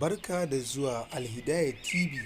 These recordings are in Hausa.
Barka da zuwa Alhidaya TV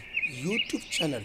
YouTube channel.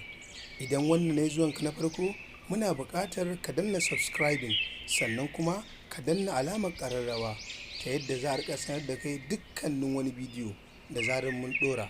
Idan wannan ne zuwanka na farko, muna buƙatar ka danna subscribing sannan kuma ka danna alamar ƙararrawa ta yadda za a rika sanar da kai dukkanin wani bidiyo da zarar mun ɗora.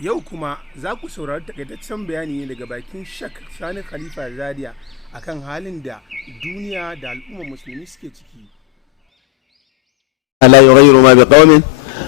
Yau kuma za ku saurari takaitaccen bayani ne daga bakin Sheikh Sani Khalifa Zaria akan halin da duniya da al'ummar musulmi suke ciki. la yughayyiru ma biqaumin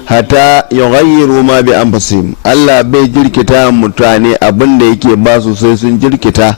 hatta yughayyiru ma bi anfusihim. Allah bai jirkita mutane abinda yake ba su sai sun jirkita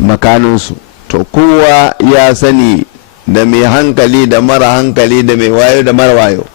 makaninsu. To kowa ya sani, da mai hankali da mara hankali, da mai wayo da mara wayo,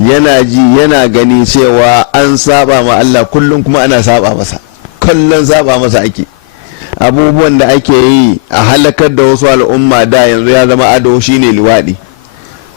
yana ji yana gani cewa an saba ma Allah kullum, kuma ana saba masa kullum, saba masa ake. Abubuwan da ake yi a halakar da wasu al'umma da yanzu ya zama ado, shine liwaɗi.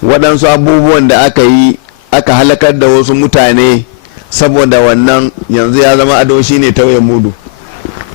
Waɗansu abubuwan da aka yi aka halakar da wasu mutane saboda wannan yanzu ya zama ado, shine tauye mudu.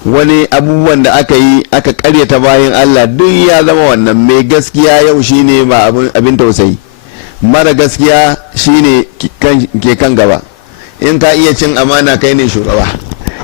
Wani abubuwan da aka yi aka karyata bayan Allah duk ya zama wannan. Mai gaskiya yau shine ba abin tausayi, mara gaskiya shine ke kan gaba. In ka iya cin amana kai ne shugaba,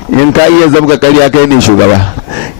in ka iya zabga karya kai ne shugaba,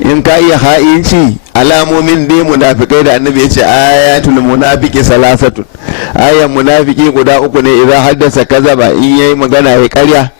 in ka iya ha'inci. Alamomin dai munafikai da annabi ya ce ayatul munafiki salasatun, ayan munafiki guda uku ne: idan haddasa kazaba, in yayi magana ya karya;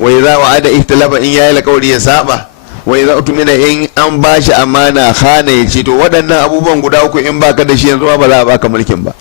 wa idza wa'ada ihtilaba, in yayi alƙawari ya saba; wa idza utmina, in an bashi amana khana ya ce. To waɗannan abubuwan guda uku in baka da shi yanzu ba za a baka mulkin ba.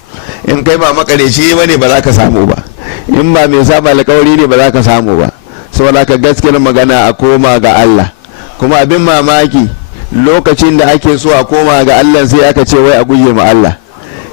In kai ba makareci bane ba za ka samu ba, in ba mai saba alƙawari ne ba za ka samu ba. Saboda ka gaskiyar magana a koma ga Allah. Kuma abin mamaki, lokacin da ake so a koma ga Allah sai aka ce wai a guje ma Allah.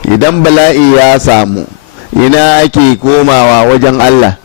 Idan bala'i ya samu, ina ake komawa wajen Allah.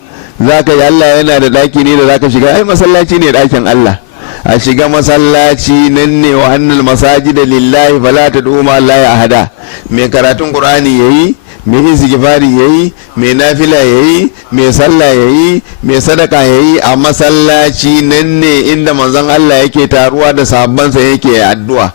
Zaka yi Allah yana da daki ne da zaka shiga, ai masallaci ne dakin Allah. A shiga masallaci nan ne wa annal masajida lillahi fala tad'u ma allahi ahada. Mai karatun Qur'ani yayi, mai istighfari yayi, mai nafila yayi, mai sallah yayi, mai sadaka yayi. A masallaci nan ne inda manzon Allah yake taruwa da sahabbansa yake addu'a.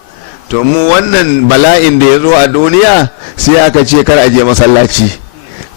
To mu wannan bala'in da ya zo a duniya sai aka ce kar a je masallaci,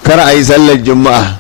kar a yi sallar juma'a,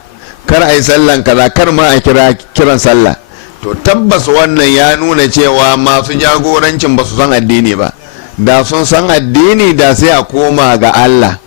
kar a yi sallan kaza, kar ma a kiran sallah. To tabbas wannan ya nuna cewa masu jagorancin ba su san addini ba. Da sun san addini da sai a koma ga Allah.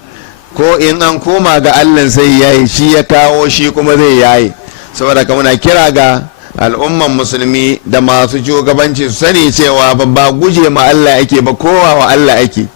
Ko in an koma ga Allah sai yayi, shi ya kawo, shi kuma zai yayi. Saboda ka muna kira ga al'umman musulmi da masu shugabanci su sani cewa ba guje ma Allah ake ba, kowa wa Allah ake.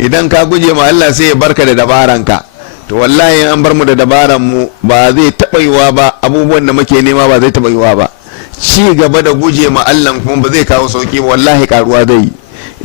Idan ka guje ma Allah sai ya barka da dabaranka. To wallahi an bar mu da dabaran mu ba zai taɓa yiwa ba, abubuwan da muke nema ba zai taɓa yiwa ba. Ci gaba da guje ma Allah kuma ba zai kawo sauki ba, wallahi karuwa zai yi.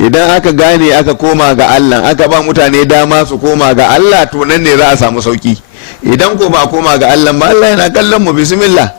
Idan aka gane aka koma ga Allah, aka ba mutane dama su koma ga Allah, to nan ne za a samu sauki. Idan ko ba koma ga Allah ba, Allah yana kallon mu, bismillah.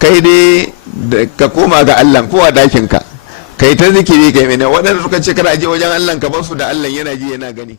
Kai dai ka koma ga Allah ko a dakin ka, kai ta zikiri kai mene. Waɗanda suka ce kada a je wajen Allah ka bar su da Allah, yana ji yana gani.